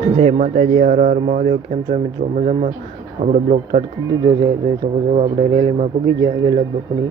જય માતાજી, હર હર મહાદેવ. કેમ છો મિત્રો? મજામાં? આપણે બ્લોગ સ્ટાર્ટ કરી દીધો છે. જોઈ શકો છો આપણે રેલીમાં પૂગી ગયા. વેલદ બાપુની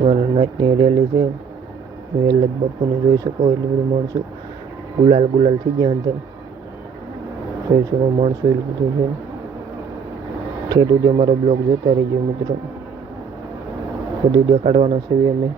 અમારા નાઇટની રેલી છે. વેલદ બાપુને જોઈ શકો એટલું બધું માણસો ગુલાલ થઈ ગયા અંદર. જોઈ શકો માણસો એટલું બધું છે. ઠેઠ સુધી અમારો બ્લોગ જોતા રહી ગયો મિત્રો. બધું દેખાડવાના છે અમે.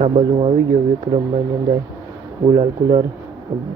આ બાજુ આવી ગયો વિક્રમભાઈ ની અંદર ગુલાલ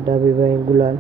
ડાભીભાઈ ગુલાલ,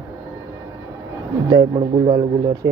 બધાએ પણ ગુલાલ છે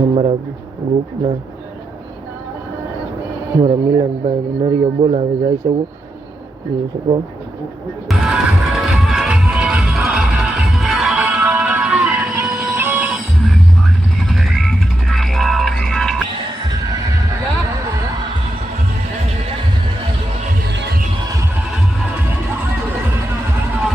અમારા ગ્રુપના. અમારા મિલનભાઈ નરિયો બોલાવે જઈ શકો જોઈ શકો.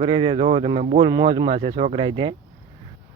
કરે છે જો તમે, બોલ મોજમાં છે છોકરા. તે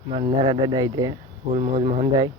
મારા નારા દાદા તે બોલ મોજમાં હંધાય.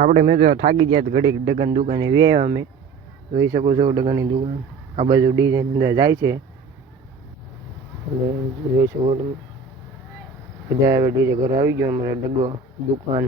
આપણે મેં તો થાકી ગયા ઘડી ડગન દુકાને વ્યાયા અમે. જોઈ શકો છો ડગનની દુકાન આ બાજુ ડિઝાઇન અંદર જાય છે. એટલે જોઈ શકો તમે બધા હવે ડીજે ઘરે આવી ગયો અમારે ડગો દુકાન.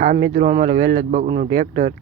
હા મિત્રો, અમારે વેલદ બાપુનું ટ્રેક્ટર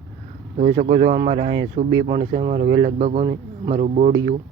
જોઈ શકો છો. અમારે અહીંયા સુબી પણ છે અમારે વેલદ બાપુની. અમારું બોડિયું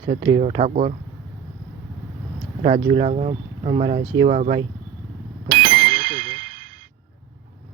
ક્ષત્રિય ઠાકોર રાજુલા ગામ અમારા શિવાભાઈ.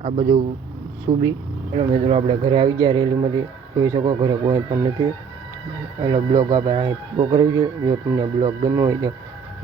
આ બધું સુબી. એટલે મિત્રો આપણે ઘરે આવી ગયા રેલીમાંથી. જોઈ શકો ઘરે કોઈ પણ નથી. એટલે બ્લોગ આપણે અહીં પૂરો કરવી જોઈએ. જો તમને બ્લોગ ગમ્યો હોય તો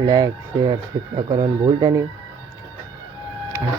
લાઈક શેર સબસ્ક્રાઈબ કરવાનું ભૂલતા નહીં.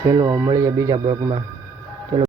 ચલો મળીએ બીજા બ્લોગમાં.